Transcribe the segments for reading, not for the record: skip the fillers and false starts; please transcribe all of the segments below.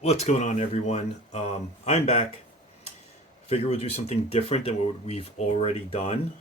What's going on, everyone? I'm back. Figure we'll do something different than what we've already done.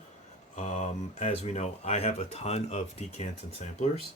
As we know, I have a ton of decants and samplers.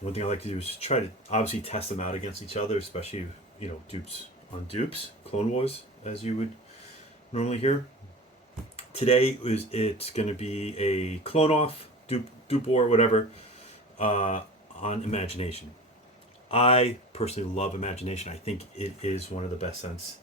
One thing I like to do is try to obviously test them out against each other, especially dupes on dupes, Clone Wars, as you would normally hear. Today it's going to be a clone off, dupe war, whatever, uh, on imagination. I personally love imagination. I think it is one of the best scents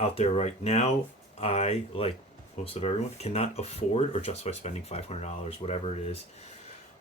out there right now. I, like most of everyone, cannot afford or justify spending $500, whatever it is,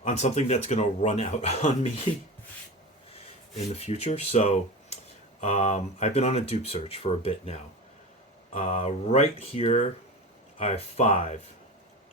on something that's going to run out on me in the future. So I've been on a dupe search for a bit now. Right here, I have five.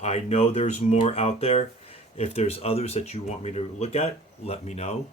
I know there's more out there. If there's others that you want me to look at, let me know.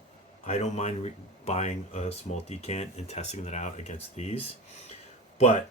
I don't mind buying a small decant and testing that out against these. But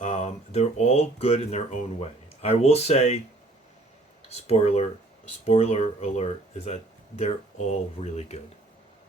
they're all good in their own way. I will say, spoiler alert, is that they're all really good,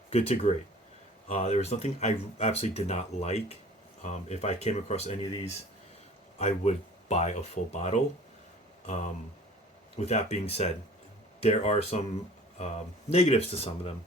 good to great. There was nothing I absolutely did not like. If I came across any of these, I would buy a full bottle. With that being said, there are some negatives to some of them,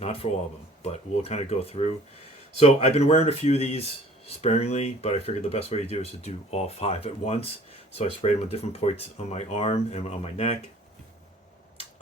not for all of them, but we'll kind of go through. So I've been wearing a few of these sparingly, but I figured the best way to do is to do all five at once. So I sprayed them with different points on my arm and on my neck.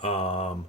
Um,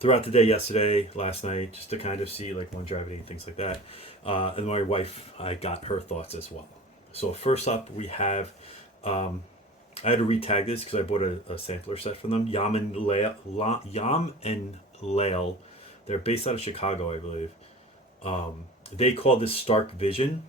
Throughout the day yesterday, last night, just to kind of see like longevity and things like that. And my wife, I got her thoughts as well. So first up, we have. I had to retag this because I bought a sampler set from them. Yam and Layl. They're based out of Chicago, I believe. They call this Stark Vision.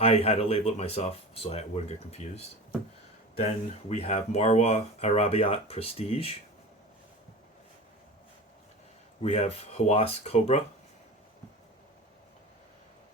I had to label it myself so I wouldn't get confused. Then we have Marwa Arabiat Prestige. We have Hawas Cobra.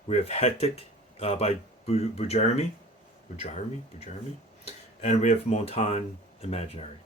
We have Hetic by Bujairami. Bujairami. And we have Montagne Imaginary.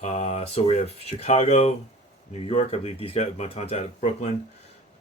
So we have Chicago, New York. I believe these guys, Montagne's out of Brooklyn.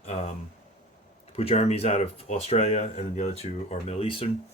Bujairami's out of Australia, and then the other two are Middle Eastern.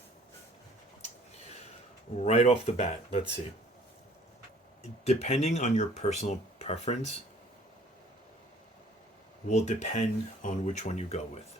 Right off the bat, let's see. Depending on your personal preference, will depend on which one you go with.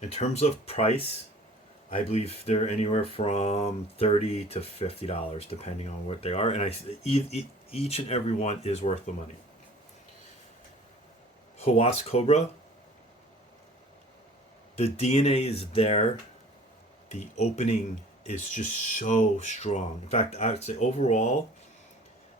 In terms of price, I believe they're anywhere from $30 to $50, depending on what they are, and each and every one is worth the money. Hawas Cobra, the DNA is there. The opening is just so strong. In fact, I would say overall,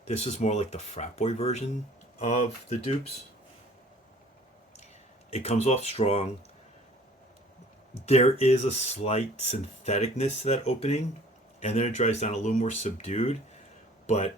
this is more like the frat boy version of the dupes. It comes off strong. There is a slight syntheticness to that opening, and then it dries down a little more subdued, but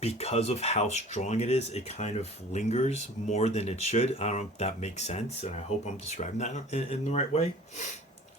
because of how strong it is, it kind of lingers more than it should. I don't know if that makes sense, and I hope I'm describing that in the right way.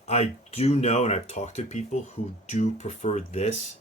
I do know, and I've talked to people who do prefer this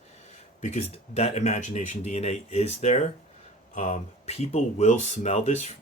because that imagination DNA is there. People will smell this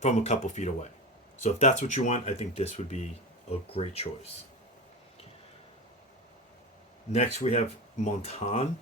from a couple feet away. So if that's what you want, I think this would be a great choice. Next, we have Montagne.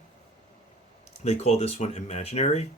They call this one Imaginary.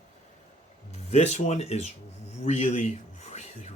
This one is really,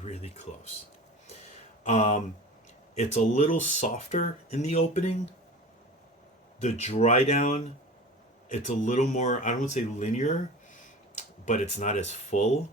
really close. It's a little softer in the opening. The dry down, it's a little more, I don't want to say linear, but it's not as full.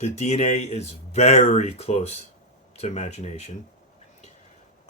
The DNA is very close to Imagination.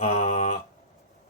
I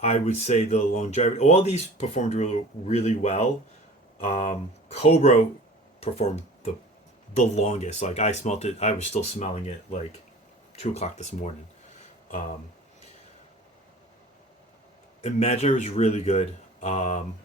would say the longevity, all these performed really, really well. Cobra performed the longest. Like I smelt it, I was still smelling it like 2 o'clock this morning. Imaginary is really good. I'm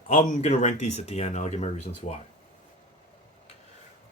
gonna rank these at the end. I'll give my reasons why.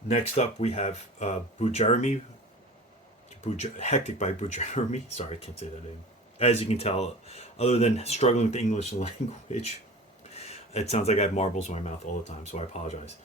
Next up, we have Bujairami, Hectic by Bujairami. Sorry, I can't say that name. As you can tell, other than struggling with the English language, it sounds like I have marbles in my mouth all the time, so I apologize.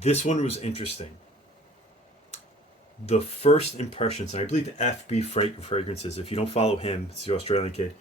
This one was interesting. the first impressions, and I believe the FB Fragrances, if you don't follow him, it's the Australian kid,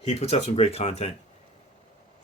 he puts out some great content.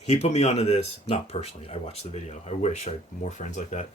He put me onto this, not personally, I watched the video. I wish I had more friends like that.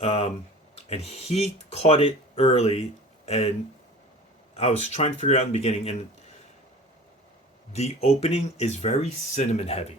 And he caught it early, and I was trying to figure it out in the beginning, and the opening is very cinnamon heavy.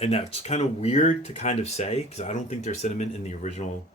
And that's kind of weird to kind of say, because I don't think there's cinnamon in the original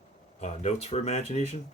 notes for Imagination.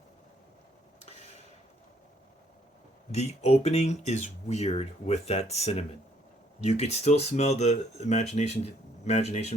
The opening is weird with that cinnamon. You could still smell the imagination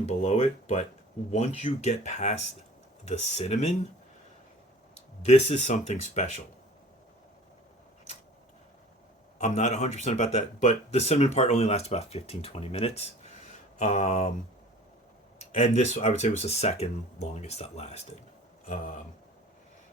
below it, but once you get past the cinnamon, this is something special. I'm not 100% about that, but the cinnamon part only lasts about 15-20 minutes. And this, I would say, was the second longest that lasted. But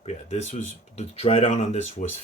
yeah, this was, the dry down on this was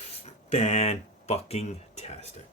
fan-fucking-tastic.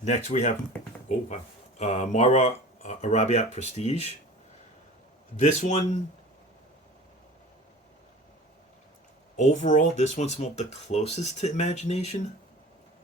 Next we have, Mara Arabiat Prestige. This one, overall, this one smelled the closest to Imagination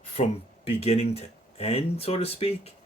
from beginning to end, so to speak.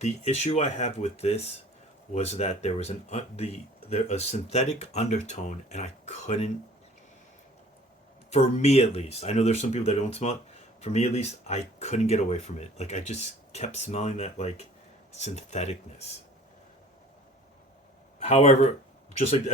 The issue I have with this was that there was a synthetic undertone, and I couldn't, for me at least, I know there's some people that don't smell it, for me at least, I couldn't get away from it. Like, I just kept smelling that, like, syntheticness. However, just like,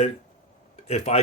if I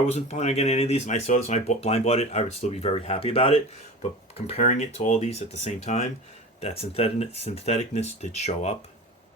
wasn't planning on getting any of these and I saw this and I blind bought it, I would still be very happy about it. But comparing it to all these at the same time, that syntheticness did show up,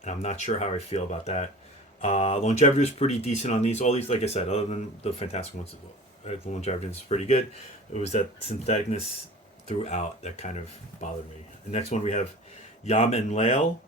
and I'm not sure how I feel about that. Longevity was pretty decent on these. All these, like I said, other than the fantastic ones, the longevity is pretty good. It was that syntheticness throughout that kind of bothered me. The next one we have Yam and Layl.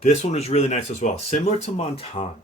This one was really nice as well, similar to Montagne.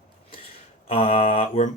Where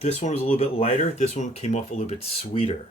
this one was a little bit lighter, this one came off a little bit sweeter.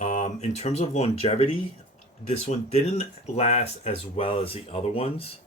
In terms of longevity, this one didn't last as well as the other ones,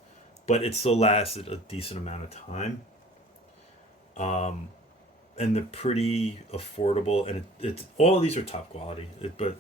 but it still lasted a decent amount of time. And they're pretty affordable, and it's all of these are top quality, but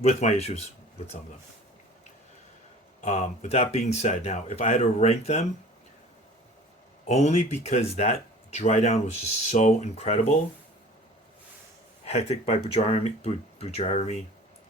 with my issues with some of them. With that being said, now if I had to rank them, only because that dry down was just so incredible, Hectic by Bujairami.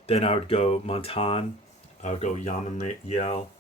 Then I would go Montagne. I would go Yaman Yale,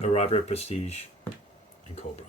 Arabiat Prestige, and Cobra.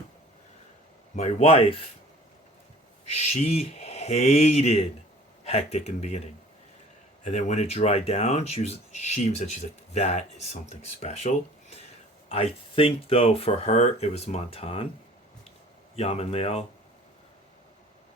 My wife, she hated Hectic in the beginning. And then when it dried down, she's like, that is something special. I think, though, for her, it was Montagne, Yaman Yale,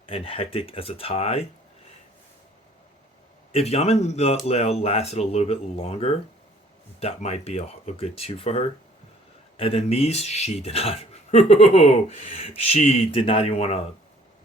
and Hectic as a tie. If Yaman Layl lasted a little bit longer, that might be a good 2 for her. And then these, she did not. She did not even want to, I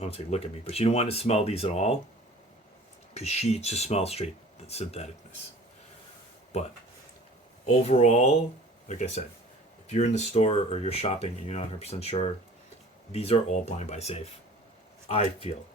won't say look at me, but she didn't want to smell these at all, because she just smells straight the syntheticness. But overall, like I said, if you're in the store or you're shopping and you're not 100% sure, these are all blind buy safe, I feel.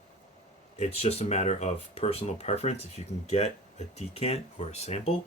It's just a matter of personal preference. If you can get a decant or a sample,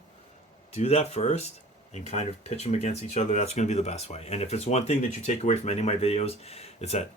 do that first and kind of pitch them against each other. That's going to be the best way. And if it's one thing that you take away from any of my videos, it's that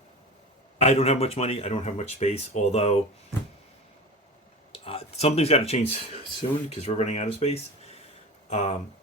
I don't have much money, I don't have much space, although something's got to change soon because we're running out of space.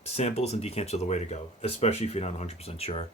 Samples and decants are the way to go, especially if you're not 100% sure.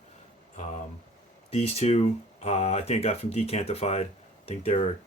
These two, I think I got from Decantified. I think they're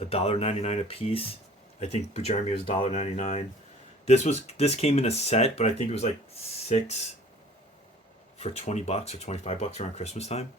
$1.99 a piece. I think Bujairami was $1.99. This came in a set, but I think it was like 6 for $20 or $25 around Christmas time.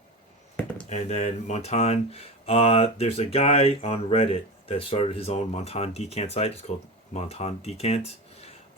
And then Montagne, there's a guy on Reddit that started his own Montagne decant site. It's called Montagne Decant.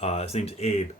His name's Abe.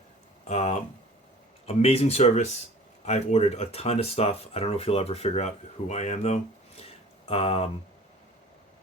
Amazing service. I've ordered a ton of stuff. I don't know if you'll ever figure out who I am, though.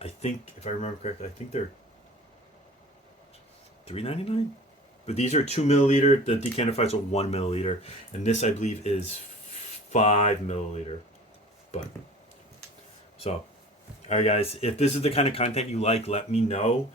I think, if I remember correctly, I think they're $3.99. But these are 2 milliliter. The Decantifieds are 1 milliliter, and this I believe is 5 milliliter. But so, All right, guys. If this is the kind of content you like, let me know.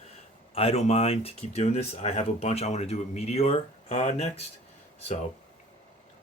I don't mind to keep doing this. I have a bunch I want to do with Meteor next. So,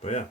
but yeah,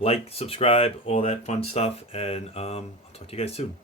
like, subscribe, all that fun stuff, and I'll talk to you guys soon.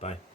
Bye.